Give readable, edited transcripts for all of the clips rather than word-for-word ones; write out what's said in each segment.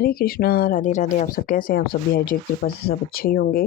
हरे कृष्णा, राधे राधे। आप सब कैसे हैं? आप सब भी हर जी की कृपा से सब अच्छे ही होंगे।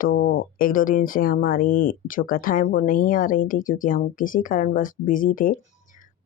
तो 1-2 दिन से हमारी जो कथाएं वो नहीं आ रही थी क्योंकि हम किसी कारणवश बिजी थे।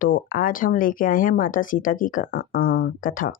तो आज हम लेके आए हैं माता सीता की कथा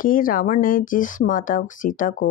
कि रावण ने जिस माता सीता को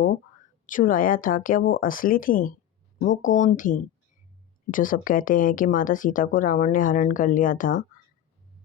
चुराया था, क्या वो असली थी? वो कौन थी? जो सब कहते हैं कि माता सीता को रावण ने हरण कर लिया था,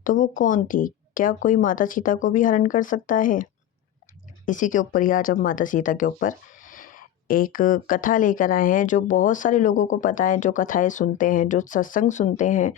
तो वो कौन थी? क्या कोई माता सीता को भी हरण कर सकता है? इसी के ऊपर ही आज हम माता सीता के ऊपर एक कथा लेकर आए हैं। जो बहुत सारे लोगों को पता है, जो कथाएं सुनते हैं, जो सत्संग सुनते हैं,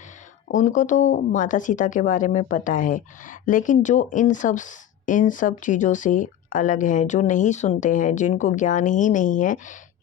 उनको तो माता सीता के बारे में पता है। लेकिन जो इन सब चीज़ों से अलग हैं, जो नहीं सुनते हैं, जिनको ज्ञान ही नहीं है,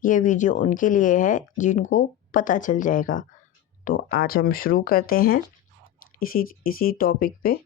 ये वीडियो उनके लिए है जिनको पता चल जाएगा। तो आज हम शुरू करते हैं इसी टॉपिक पे।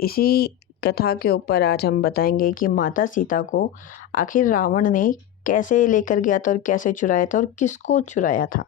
इसी कथा के ऊपर आज हम बताएंगे कि माता सीता को आखिर रावण ने कैसे लेकर गया था और कैसे चुराया था और किसको चुराया था।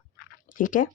ठीक है।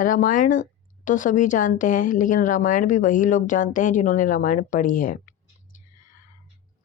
रामायण तो सभी जानते हैं, लेकिन रामायण भी वही लोग जानते हैं जिन्होंने रामायण पढ़ी है।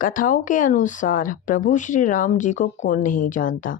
कथाओं के अनुसार प्रभु श्री राम जी को कौन नहीं जानता।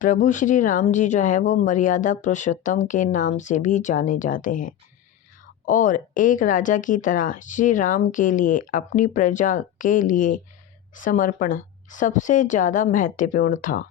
प्रभु श्री राम जी जो है वो मर्यादा पुरुषोत्तम के नाम से भी जाने जाते हैं और एक राजा की तरह श्री राम के लिए, अपनी प्रजा के लिए समर्पण सबसे ज़्यादा महत्वपूर्ण था।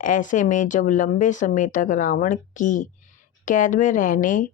ऐसे में जब लंबे समय तक रावण की कैद में रहने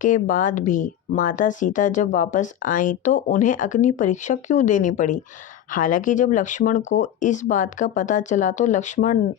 के बाद भी माता सीता जब वापस आई तो उन्हें अग्नि परीक्षा क्यों देनी पड़ी? हालांकि जब लक्ष्मण को इस बात का पता चला तो लक्ष्मण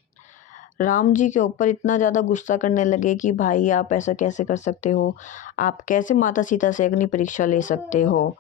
राम जी के ऊपर इतना ज़्यादा गुस्सा करने लगे कि भाई आप ऐसा कैसे कर सकते हो, आप कैसे माता सीता से अग्नि परीक्षा ले सकते हो।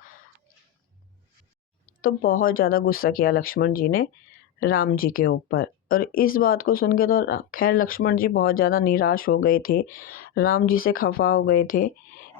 तो बहुत ज़्यादा गुस्सा किया लक्ष्मण जी ने राम जी के ऊपर। और इस बात को सुन के तो खैर लक्ष्मण जी बहुत ज़्यादा निराश हो गए थे, राम जी से खफा हो गए थे।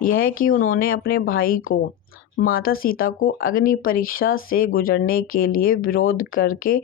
यह कि उन्होंने अपने भाई को, माता सीता को अग्नि परीक्षा से गुजरने के लिए विरोध करके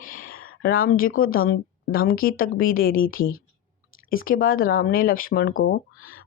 राम जी को धमकी तक भी दे दी थी। इसके बाद राम ने लक्ष्मण को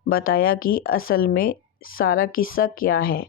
बताया कि असल में सारा किस्सा क्या है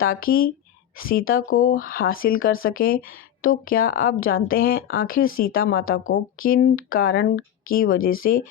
ताकि सीता को हासिल कर सके। तो क्या आप जानते हैं आखिर सीता माता को किन कारण की वजह से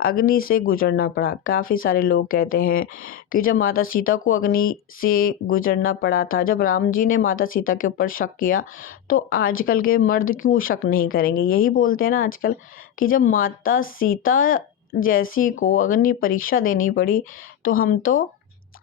अग्नि से गुजरना पड़ा? काफ़ी सारे लोग कहते हैं कि जब माता सीता को अग्नि से गुजरना पड़ा था, जब राम जी ने माता सीता के ऊपर शक किया, तो आजकल के मर्द क्यों शक नहीं करेंगे? यही बोलते हैं ना आजकल कि जब माता सीता जैसी को अग्नि परीक्षा देनी पड़ी तो हम तो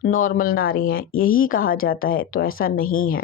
नॉर्मल नारी हैं, यही कहा जाता है। तो ऐसा नहीं है।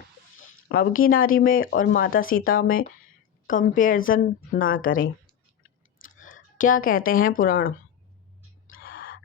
अब की नारी में और माता सीता में कंपैरिजन ना करें। क्या कहते हैं पुराण?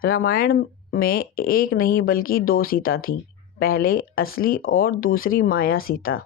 रामायण में एक नहीं बल्कि 2 सीता थी, पहले असली और दूसरी माया सीता।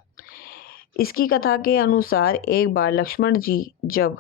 इसकी कथा के अनुसार एक बार लक्ष्मण जी जब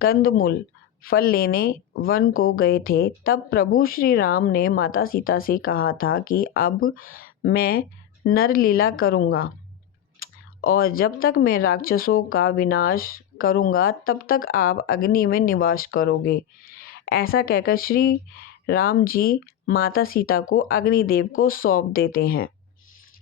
कंदमूल फल लेने वन को गए थे, तब प्रभु श्री राम ने माता सीता से कहा था कि अब मैं नरलीला करूँगा और जब तक मैं राक्षसों का विनाश करूँगा तब तक आप अग्नि में निवास करोगे। ऐसा कहकर श्री राम जी माता सीता को अग्निदेव को सौंप देते हैं।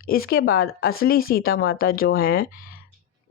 इसके बाद असली सीता माता जो हैं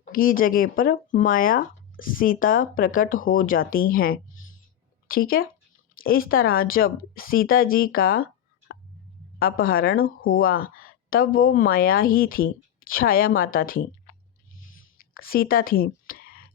की जगह पर माया सीता प्रकट हो जाती हैं। ठीक है। इस तरह जब सीता जी का अपहरण हुआ तब वो माया ही थी, छाया माता थी, सीता थी।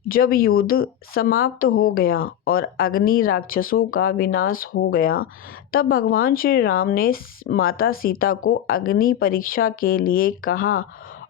जब युद्ध समाप्त हो गया और अग्नि राक्षसों का विनाश हो गया, तब भगवान श्री राम ने माता सीता को अग्नि परीक्षा के लिए कहा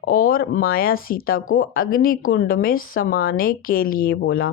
और माया सीता को अग्नि कुंड में समाने के लिए बोला।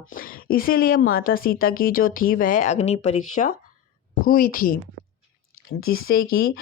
इसीलिए माता सीता की जो थी वह अग्नि परीक्षा हुई थी, जिससे कि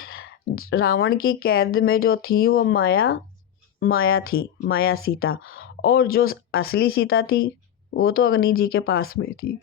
रावण की कैद में जो थी वो माया थी, माया सीता। और जो असली सीता थी वो तो अग्नि जी के पास में थी।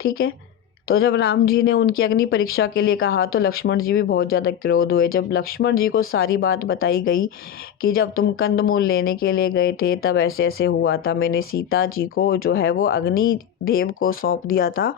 ठीक है। तो जब राम जी ने उनकी अग्नि परीक्षा के लिए कहा तो लक्ष्मण जी भी बहुत ज़्यादा क्रोध हुए। जब लक्ष्मण जी को सारी बात बताई गई कि जब तुम कंदमूल लेने के लिए गए थे तब ऐसे ऐसे हुआ था, मैंने सीता जी को जो है वो अग्नि देव को सौंप दिया था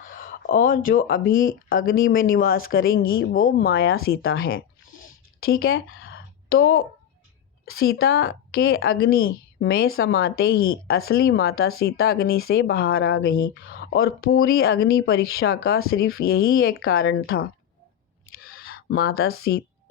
और जो अभी अग्नि में निवास करेंगी वो माया सीता हैं। ठीक है। तो सीता के अग्नि में समाते ही असली माता सीता अग्नि से बाहर आ गई और पूरी अग्नि परीक्षा का सिर्फ यही एक कारण था।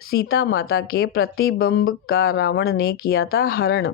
सीता माता के प्रतिबिंब का रावण ने किया था हरण।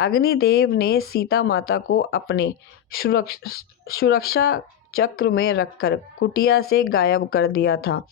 अग्निदेव ने सीता माता को अपने सुरक्षा चक्र में रखकर कुटिया से गायब कर दिया था।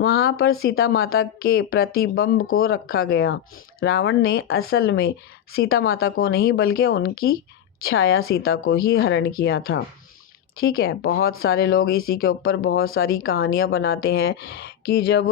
वहां पर सीता माता के प्रतिबिंब को रखा गया। रावण ने असल में सीता माता को नहीं बल्कि उनकी छाया सीता को ही हरण किया था। ठीक है, बहुत सारे लोग इसी के ऊपर बहुत सारी कहानियां बनाते हैं कि जब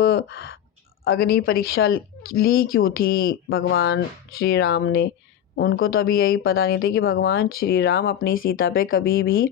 अग्नि परीक्षा ली क्यों थी भगवान श्री राम ने, उनको तो अभी यही पता नहीं थे कि भगवान श्री राम अपनी सीता पे कभी भी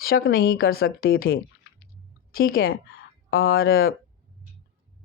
शक नहीं कर सकते थे। ठीक है, और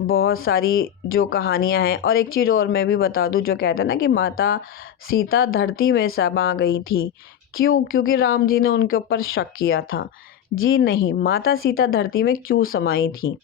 बहुत सारी जो कहानियां हैं। और एक चीज़ और मैं भी बता दूं, जो कहते हैं ना कि माता सीता धरती में समा गई थी, क्यों? क्योंकि राम जी ने उनके ऊपर शक किया था। जी नहीं, माता सीता धरती में क्यों समाई थी?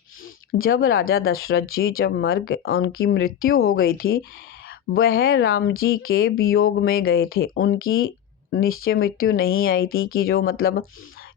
जब राजा दशरथ जी जब उनकी मृत्यु हो गई थी, वह राम जी के वियोग में गए थे। उनकी निश्चय मृत्यु नहीं आई थी कि जो मतलब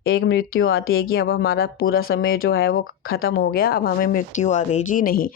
एक मृत्यु आती है कि अब हमारा पूरा समय जो है वो ख़त्म हो गया, अब हमें मृत्यु आ गई। जी नहीं,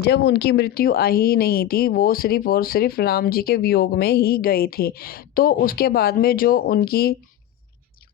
जब उनकी मृत्यु आई ही नहीं थी, वो सिर्फ और सिर्फ राम जी के वियोग में ही गए थे। तो उसके बाद में जो उनकी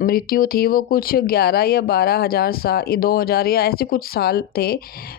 मृत्यु थी वो कुछ 11 या 12,000 साल, 2,000 या ऐसे कुछ साल थे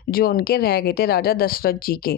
जो उनके रह गए थे राजा दशरथ जी के।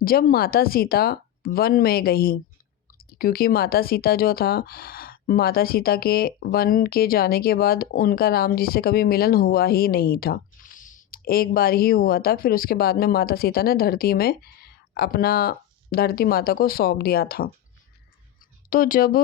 जब माता सीता वन में गई, क्योंकि माता सीता जो था, माता सीता के वन के जाने के बाद उनका राम जी से कभी मिलन हुआ ही नहीं था। एक बार ही हुआ था, फिर उसके बाद में माता सीता ने धरती माता को सौंप दिया था। तो जब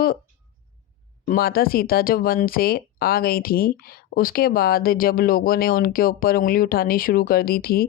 माता सीता जब वन से आ गई थी, उसके बाद जब लोगों ने उनके ऊपर उंगली उठानी शुरू कर दी थी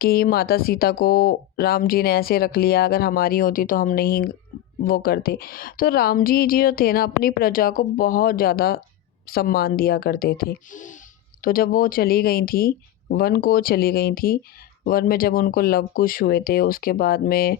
कि माता सीता को राम जी ने ऐसे रख लिया, अगर हमारी होती तो हम नहीं वो करते। तो राम जी जो थे ना, अपनी प्रजा को बहुत ज़्यादा सम्मान दिया करते थे। तो जब वो चली गई थी, वन को चली गई थी, वन में जब उनको लव कुश हुए थे, उसके बाद में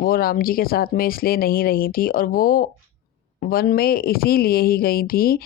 वो राम जी के साथ में इसलिए नहीं रही थी, और वो वन में इसीलिए ही गई थी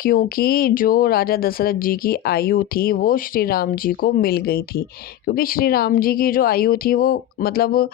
क्योंकि जो राजा दशरथ जी की आयु थी वो श्री राम जी को मिल गई थी। क्योंकि श्री राम जी की जो आयु थी वो मतलब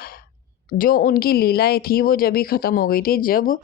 जो उनकी लीलाएं थी वो जब ही ख़त्म हो गई थी, जब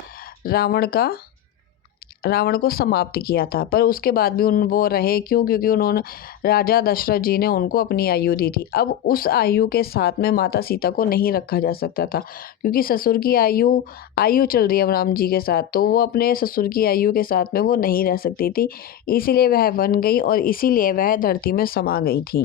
रावण को समाप्त किया था। पर उसके बाद भी वो रहे क्यों? क्योंकि उन्होंने, राजा दशरथ जी ने उनको अपनी आयु दी थी। अब उस आयु के साथ में माता सीता को नहीं रखा जा सकता था, क्योंकि ससुर की आयु चल रही है राम जी के साथ, तो वो अपने ससुर की आयु के साथ में वो नहीं रह सकती थी। इसीलिए वह वन गई और इसीलिए वह धरती में समा गई थी।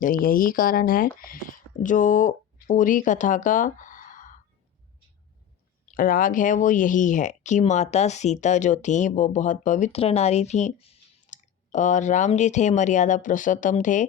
तो यही कारण है, जो पूरी कथा का राग है वो यही है कि माता सीता जो थी वो बहुत पवित्र नारी थी, और राम जी थे मर्यादा पुरुषोत्तम थे।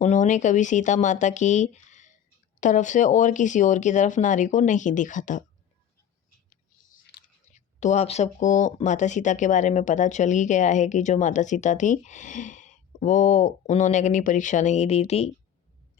उन्होंने कभी सीता माता की तरफ से और किसी और की तरफ नारी को नहीं देखा था। तो आप सबको माता सीता के बारे में पता चल ही गया है कि जो माता सीता थी वो, उन्होंने अग्नि परीक्षा नहीं दी थी,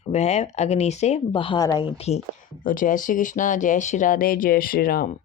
वह अग्नि से बाहर आई थी। तो जय श्री कृष्णा, जय श्री राधे, जय श्री राम।